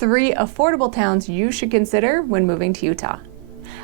3 affordable towns you should consider when moving to Utah.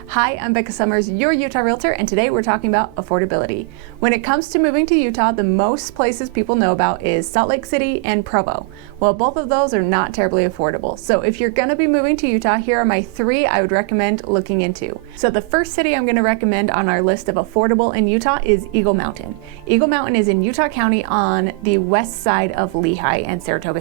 Hi, I'm Becca Summers, your Utah Realtor, and today we're talking about affordability. When it comes to moving to Utah, the most places people know about is Salt Lake City and Provo. Well, both of those are not terribly affordable. So if you're going to be moving to Utah, here are my 3 I would recommend looking into. So the first city I'm going to recommend on our list of affordable in Utah is Eagle Mountain. Eagle Mountain is in Utah County on the west side of Lehigh and Saratoga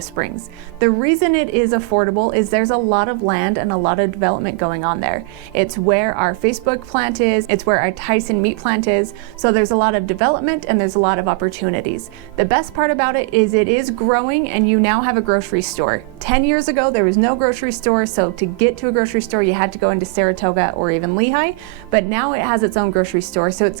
Springs. The reason it is affordable is there's a lot of land and a lot of development going on there. It's where our Facebook plant is, it's where our Tyson meat plant is, so there's a lot of development and there's a lot of opportunities. The best part about it is growing and you now have a grocery store. 10 years ago there was no grocery store, so to get to a grocery store you had to go into Saratoga or even Lehigh, but now it has its own grocery store, so it's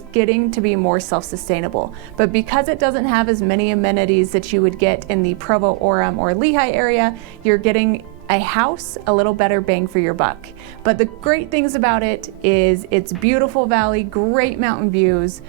getting to be more self-sustainable. But because it doesn't have as many amenities that you would get in the Provo, Orem, or Lehigh area, you're getting a house, a little better bang for your buck. But the great things about it is it's beautiful valley, great mountain views,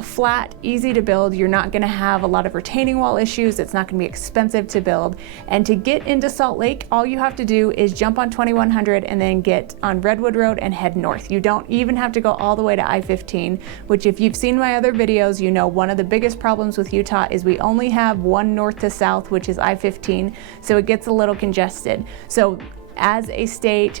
flat, easy to build. You're not going to have a lot of retaining wall issues. It's not going to be expensive to build. And to get into Salt Lake, all you have to do is jump on 2100 and then get on Redwood Road and head north. You don't even have to go all the way to I-15, which if you've seen my other videos, you know one of the biggest problems with Utah is we only have one north to south, which is I-15, so it gets a little congested. So as a state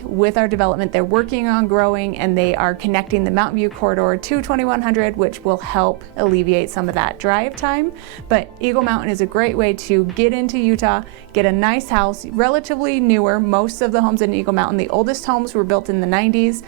with our development, they're working on growing and they are connecting the Mountain View corridor to 2100, which will help alleviate some of that drive time. But Eagle Mountain is a great way to get into Utah, get a nice house, relatively newer. Most of the homes in Eagle Mountain, the oldest homes were built in the 90s,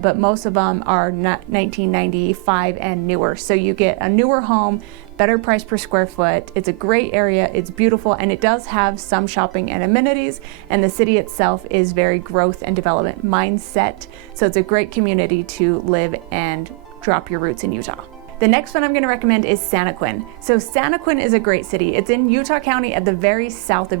but most of them are 1995 and newer. So you get a newer home, better price per square foot. It's a great area, it's beautiful, and it does have some shopping and amenities, and the city itself is very growth and development mindset. So it's a great community to live and drop your roots in Utah. The next one I'm going to recommend is Santaquin. So Santaquin is a great city. It's in Utah County at the very south of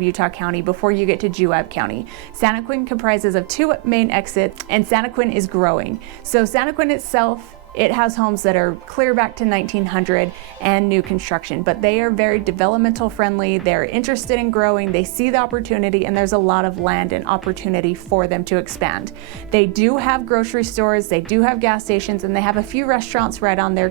Utah County before you get to Juab County. Santaquin comprises of 2 main exits, and Santaquin is growing. So Santaquin itself, it has homes that are clear back to 1900 and new construction, but they are very developmental friendly. They're interested in growing. They see the opportunity, and there's a lot of land and opportunity for them to expand. They do have grocery stores, they do have gas stations, and they have a few restaurants right on their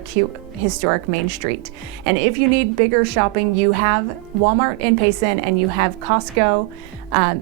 cute historic main street. And if you need bigger shopping, you have Walmart in Payson and you have Costco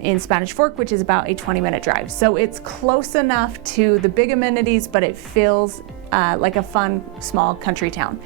in Spanish Fork, which is about a 20-minute drive. So it's close enough to the big amenities, but it feels like a fun, small country town.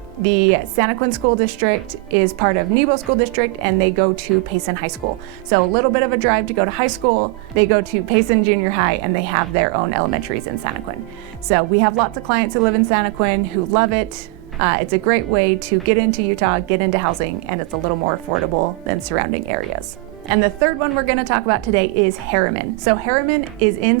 The Santaquin School District is part of Nebo School District, and they go to Payson High School. So a little bit of a drive to go to high school. They go to Payson Junior High, and they have their own elementaries in Santaquin. So we have lots of clients who live in Santaquin who love it. It's a great way to get into Utah, get into housing, and it's a little more affordable than surrounding areas. And the third one we're going to talk about today is Harriman. So Harriman is in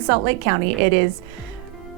Salt Lake County. It is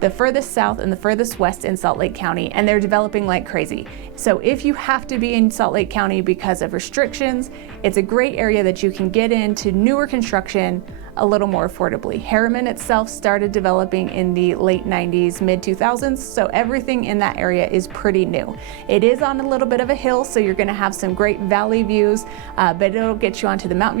the furthest south and the furthest west in Salt Lake County, and they're developing like crazy. So if you have to be in Salt Lake County because of restrictions, it's a great area that you can get into newer construction a little more affordably. Harriman itself started developing in the late 90s, mid 2000s, so everything in that area is pretty new. It is on a little bit of a hill, so you're going to have some great valley views, but it'll get you onto the Mountain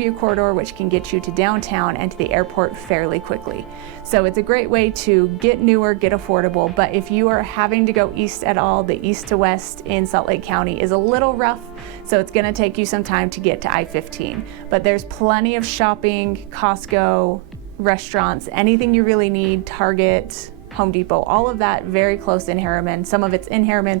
View corridor, which can get you to downtown and to the airport fairly quickly. So it's a great way to get newer, get affordable, but if you are having to go east at all, the east to west in Salt Lake County is a little rough, so it's going to take you some time to get to I-15. But there's plenty of shopping, Costco, restaurants, anything you really need, Target, Home Depot, all of that very close in Harriman. Some of it's in Harriman,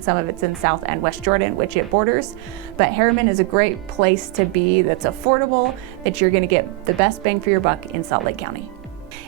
some of it's in South and West Jordan, which it borders. But Harriman is a great place to be that's affordable, that you're going to get the best bang for your buck in Salt Lake County.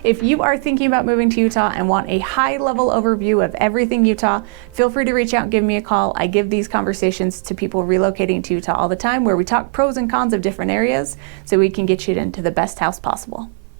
If you are thinking about moving to Utah and want a high-level overview of everything Utah, feel free to reach out and give me a call. I give these conversations to people relocating to Utah all the time, where we talk pros and cons of different areas so we can get you into the best house possible.